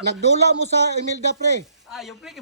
nagdula mo sa Imelda pre. Yung pre,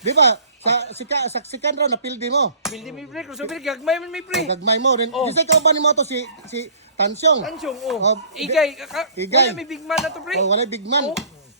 Di ba? Sa sikan raw napildi mo. Pildi mi pre, crossover, gagmay man may pre. Gagmay mo rin. Di sa ikaw ba ni mo to si Tansyong? Tansyong, Oh, Igay, Igay. wala may big man na to pre. Oh, wala big man.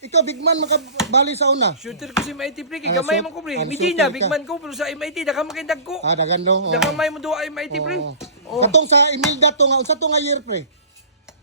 Ikaw big man makabali sa una. Shooter ko si MIT pre, gamay man ko pre. Medina, big man ko, pero sa MIT, daga makindag ko. Dagan no. Daga may mo doa MIT pre. Katong sa Imelda to nga unsa to nga year pre?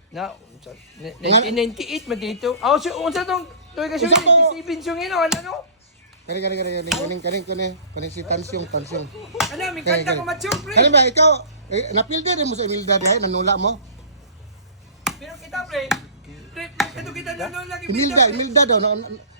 Na, 1998 man dito. Unsa tong, toy kasi 97 yung ino, ano? Kani si Tansyong. Ano, may kanta ko mature pre. Kani ba ikaw napildi rin mo sa Imelda dihay nanula mo? Pero kita pre, ito kita doon lagi. Imelda daw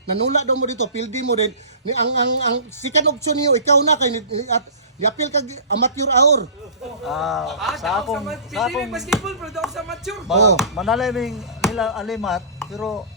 nanula daw mo dito, pildi mo din. Ni ang second option niyo ikaw na kay at yapil kag amateur hour. Sa akong basketball pero daw sa mature. manaliming nila alimat pero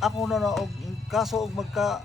ako na og kaso og magka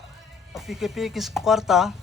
piki-pikis kwarta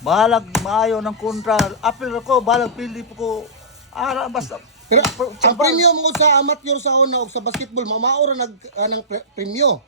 bahalag maayo ng kontra apil ako bahalag pili ko ara basta Pero ang premium mo sa amateur sa una o sa basketball mamaora ng premium.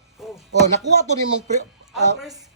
Nakuha to nimong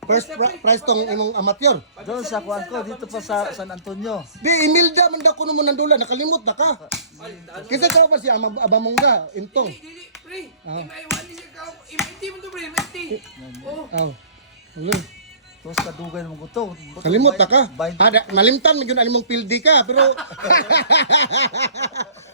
first prize tong imong amateur. doon sa kuan ko dito pa sa San Antonio. Di Imelda man daw kuno mo nandula nakalimot na ka. Kita ka ba si Abamongga intong. Dili pre, imaiwali siya ka. MIT mo to pre, MIT. Ulo. Tos kadugay mo guto. Kalimot na ka. Malimtan magyud animong pildi ka pero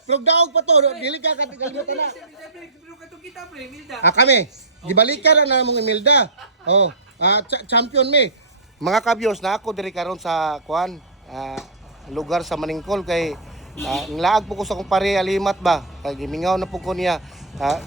pero daog pa to dili ka kalimot na. Pero kato kita pre, Milda. Kami gibalikan na namong Imelda. Champion mi. Mga kabyos na ako diri karon sa kuan lugar sa Maningkol kay nilaag po ko sa kumpare Alimat ba kay gimingaw na po ko niya.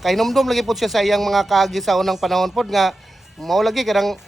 Kay numdum lagi po siya sa iyang mga kaagi sa unang panahon pod nga mao lagi kadang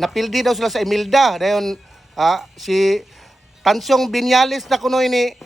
napildi daw sila sa Imelda dayon si Tansyong Binyales na kuno ni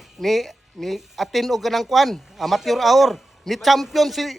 atin og kanang kuan amateur hour ni champion si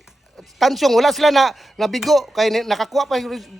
Tansyong wala sila na nabigo kay nakakuha pa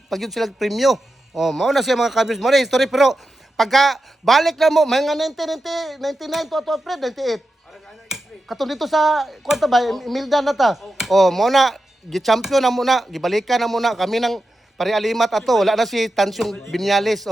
pagyud sila premyo. Mao na siya mga kabis mo na history pero pagka balik na mo mga 99 to Fred 98. Katong dito sa kwanta ba Imelda na ta. Mao na gi-champion na muna, gibalikan na muna kami ng Pare Alimat ato, wala na si Tansyong Binyales.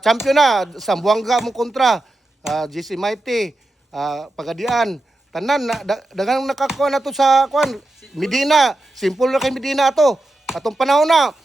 Champion na, Sambuanga mong kontra, GC Mighty, Pagadian. Tanan, dagang nakakuha na to sa kuan. Medina, simple na kay Medina ato. Atong panahon na.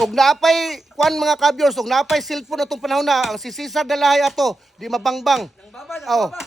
Og naapay kuan mga kabyos, og naapay cellphone atong panahon na, ang si Cesar Dalahay ato, di mabangbang.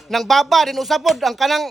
Nang baba din usapod ang kanang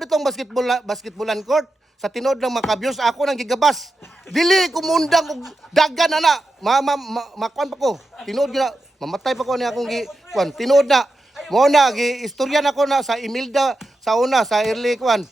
bitong basketballan court. Sa tinod ng mga kabyos, ako nang gigabas. Dili kumundang og dagan ana. Makuan pa ko. Tinod gina, mamatay pa ko ni akong kuan. Tinod na. Mo na gi-istorya na ko na sa Imelda sa una sa early kuan.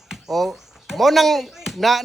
Mo nang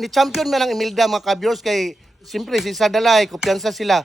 ni champion man ang Imelda mga kabyos kay simpre si Sadalay, kumpiyansa sila.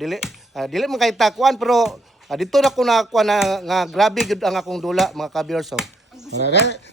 Dili man kay takuan pero dito na ko na kuan nga grabe gud ang akong dula mga kabyos.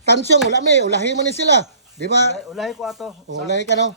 Tansyong wala may ulahi man ni sila. Di ba? Ulahi ko ato. Ulahi ka no?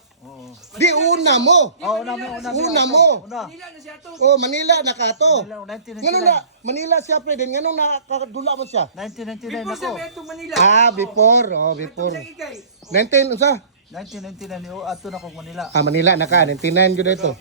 Di una mo. Una mo. Manila na siya to. Manila na ka to. 1999. Ngano na Manila siya pre din ngano nakadula mo siya? 1999 Before ako. siya may itong Manila. Before. Before. Siya ikay. 19 unsa? 1999 ato na kog Manila. Manila na ka 99 gyud ito.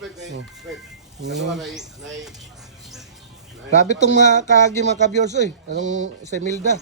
Grabe tong mga kaagi mga kabyos oy. Anong sa Imelda.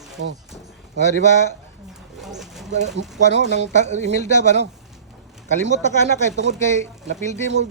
Di ba? Kuano nang Imelda ba no? Kalimot na ka anak kay tungod kay napildi mo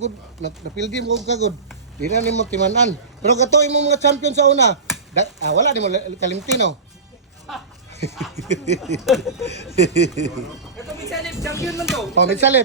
ka good. Di na nimo timan-an. Pero kato imong mga champion sa una. Wala nimo kalimti no. Ito Mitsalip, champion man to.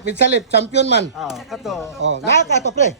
Mitsalip, champion man. Kato. Naka to pre.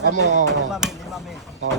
Kamo.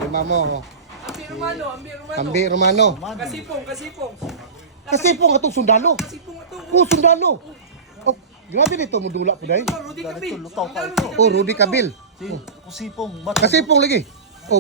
Lima mo. Ambi Romano. Kasipong. Kasipong atong sundalo. Kasipong ato. Sundalo. Grabe nito mudula po dai. Rudy Cabil. Lutaw pa ito. Rudy Cabil. Kusipong bat. Kasipong lagi.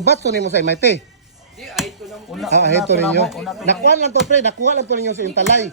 Batso nimo sa MIT. Di ay ito na. Ito ninyo. Nakuha lang to pre, nakuha lang to ninyo sa yung talay.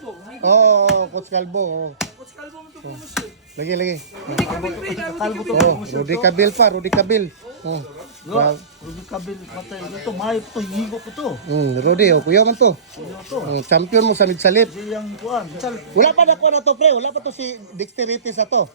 Coach Calvo. Coach Calvo mo to pumusyo. Lagi. Rudy Cabil pre, Kalbo to. Rudy Cabil pa, Rudy Cabil. Rudy Cabil matay. Ito may to higo ko to. Rudy, kuya man to. Champion mo sa Mitsalip. Siyang kuan. Wala pa nakuha na to pre, wala pa to si Dexterity sa to.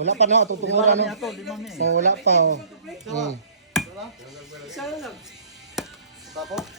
Wala pa na, atong Lima tungura rami no. ato, lima mi. Oh, wala pa oh. Isa lang. Tapos?